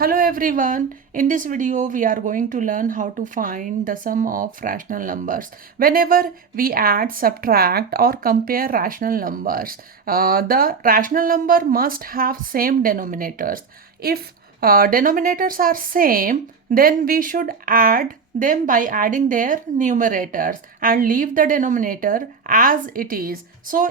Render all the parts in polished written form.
Hello everyone, in this video we are going to learn how to find the sum of rational numbers. Whenever we add, subtract or compare rational numbers, the rational number must have same denominators. If denominators are same, then we should add them by adding their numerators and leave the denominator as it is. So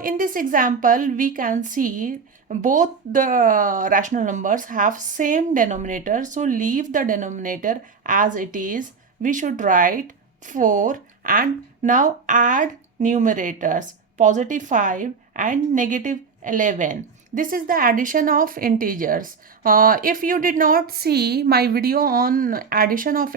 in this example we can see both the rational numbers have same denominator, so leave the denominator as it is. We should write 4 and now add numerators positive 5 and negative 11. This is the addition of integers. If you did not see my video on addition of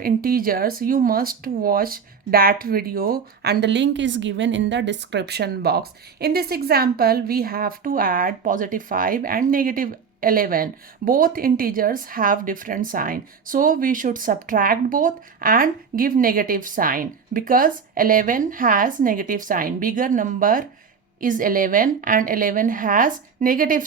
integers, you must watch that video and the link is given in the description box. In this example, we have to add positive 5 and negative 11. Both integers have different sign, so we should subtract both and give negative sign because 11 has negative sign. Bigger number is 11 and 11 has negative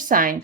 sign.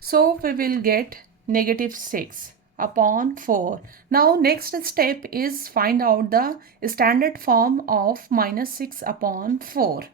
So we will get negative 6 upon 4. Now next step is find out the standard form of minus 6 upon 4.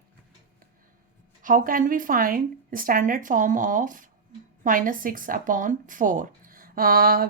How can we find standard form of minus 6 upon 4?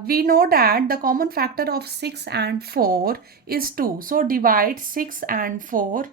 We know that the common factor of 6 and 4 is 2. So divide 6 and 4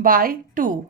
by 2.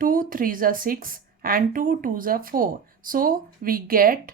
2 3s are 6 and 2 2s are 4. So we get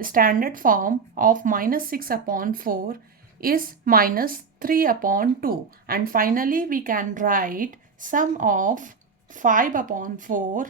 standard form of minus 6 upon 4 is minus 3 upon 2. And finally we can write sum of 5 upon 4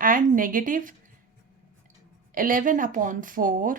and negative 11 upon 4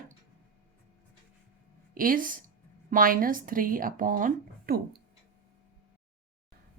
is minus 3 upon 2.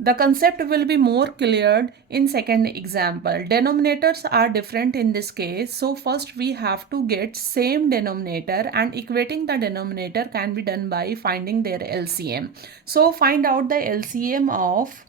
The concept will be more cleared in second example. Denominators are different in this case. So first we have to get same denominator and equating the denominator can be done by finding their LCM. So find out the LCM of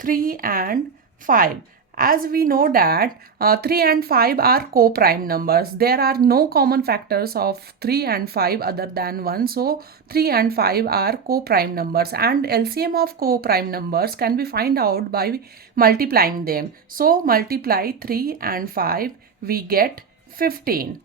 3 and 5. As we know that 3 and 5 are co-prime numbers. There are no common factors of 3 and 5 other than 1. So 3 and 5 are co-prime numbers and LCM of co-prime numbers can be find out by multiplying them. So multiply 3 and 5, we get 15.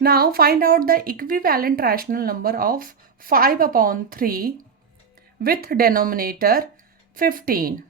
Now find out the equivalent rational number of 5 upon 3 with denominator 15.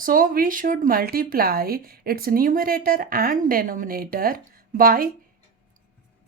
So we should multiply its numerator and denominator by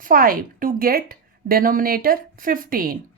5 to get denominator 15.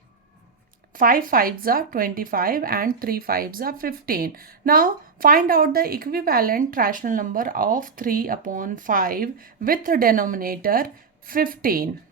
5 5s are 25 and 3 5s are 15. Now find out the equivalent rational number of 3 upon 5 with denominator 15.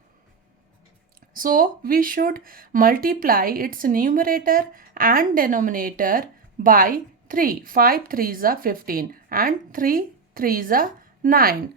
So we should multiply its numerator and denominator by 3. 5 3s are 15 and 3 3s are 9.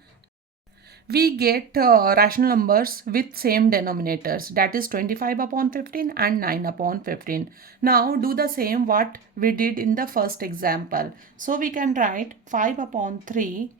We get rational numbers with same denominators, that is 25 upon 15 and 9 upon 15. Now do the same what we did in the first example. So we can write 5 upon 3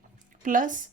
plus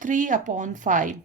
3 upon 5.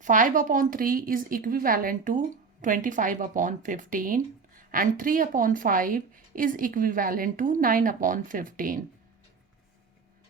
5 upon 3 is equivalent to 25 upon 15 and 3 upon 5 is equivalent to 9 upon 15.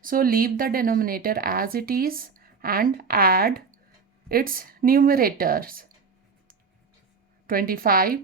So leave the denominator as it is and add its numerators. 25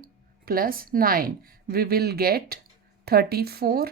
plus 9. We will get 34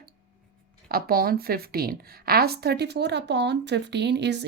upon 15. As 34 upon 15 is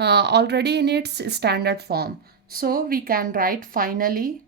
already in its standard form. So we can write finally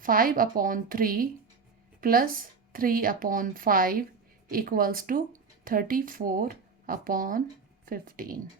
5 upon 3 plus 3 upon 5 equals to 34 upon 15.